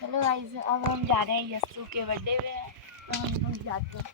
चलो गाइस, अब हम जा रहे हैं यस्सु के बर्थडे में, तो हम जाते हैं।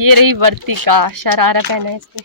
ये रही वर्तिका, शरारत है ना इसकी।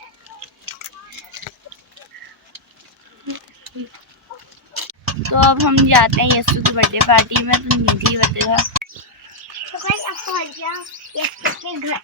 तो अब हम जाते हैं यस्सु की बर्थडे पार्टी में, तो निधि बताएगा। तो गाइस अब पहुंच गया यस्सु के घर,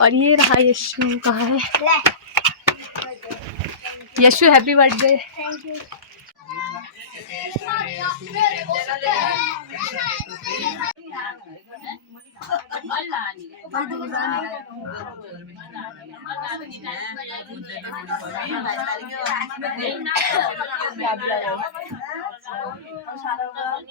और ये रहा यशु। कहाँ है Yashu? Happy birthday. Thank you.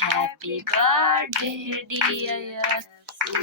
Happy birthday, dear Yassu.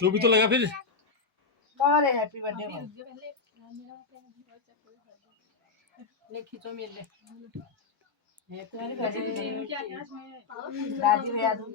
तू भी तो लगा फिर। कौन है हैप्पी बर्थडे में? ले खींचो मेरे दादी भैया दूं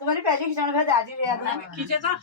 तुम्हारी पहले खिंचाने का दादी भैया दूं खींचे तो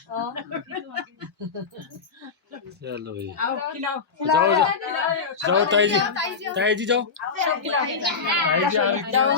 चलो भैया आओ खिलाओ जाओ जाओ ताई जी जाओ ताई जी आ रही जाओ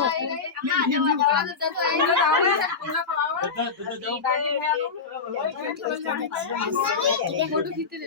फोटो खींचते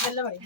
चल भाई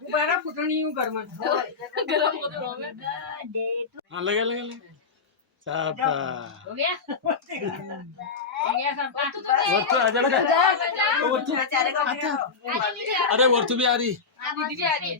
दोबारा फुटनी हूँ घर में हाँ लगा लगा लगा सापा हो गया वर्तु आ जा वर्तु अरे वर्तु भी आ रही। दीदी भी आ रही है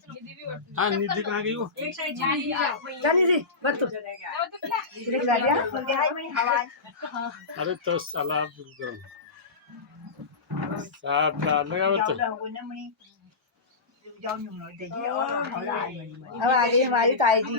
हाँ निधि कहाँ गई वो? एक साइड चली जी बत्तू अरे तो साला सापा लगा वर्तु। अब आ गई हमारी ताई जी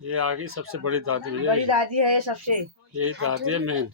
ये आ गई सबसे बड़ी दादी भैया। बड़ी दादी है सबसे यही दादी है मेन।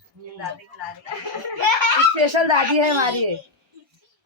स्पेशल दादी है हमारी है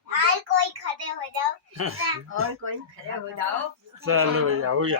और कोई खड़े हो जाओ और कोई खड़े हो जाओ चलो भैया हो गया।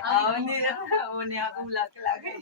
वो नेहा को बुला के ला गई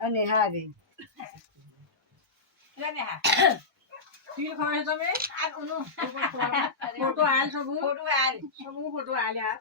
और नेहा आ गई फील खाए तो मैं फोटो आयल सब फोटो आयल यार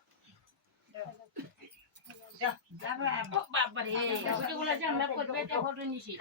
बाप रे फोटो बोला जे हमरा फोटो पे फोटो नहीं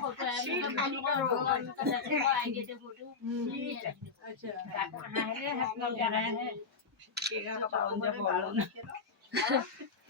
फोटो आएंगे तो फोटो अच्छा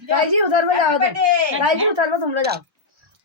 गाइस जी उधर में जाओ गाइस जी उधर में तुम लोग जाओ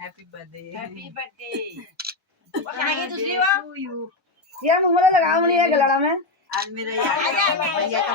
हैप्पी बर्थडे कहां दूसरी वो यार मुंह में लगाओ मुझे गलाड़ा में आज मेरा यार भैया का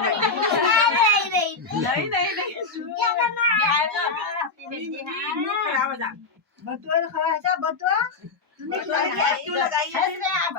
बटुआ खड़ा है क्या बटुआ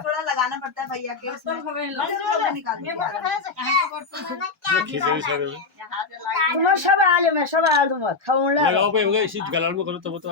थोड़ा लगाना पड़ता है भैया के तुम सब आले मैं सब आल तुम खाऊं लगाओ पे होगा इसी गलाड़ में करो तब तो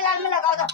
गाल में लगाओ तो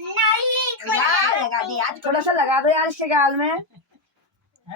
नहीं लगा दी आज थोड़ा सा लगा दो यार इसके गाल में है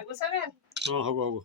गुस्सा में हाँ होगा होगा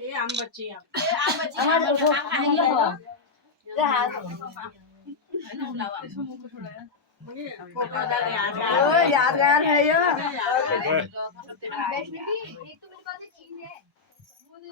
ये आम बच्ची हमारे यादगार है ये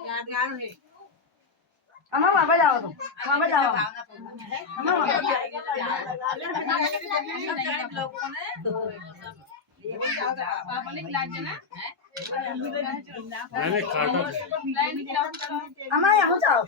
यादगार है अम्मा वहाँ पे जाओ तुम वहाँ पे जाओ अम्मा वहाँ मैंने काटा अम्मा यहाँ जाओ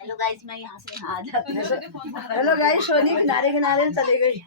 हेलो गाइस, मैं यहाँ से आ जाती हूँ। हेलो गाइस सोनी किनारे किनारे चले गई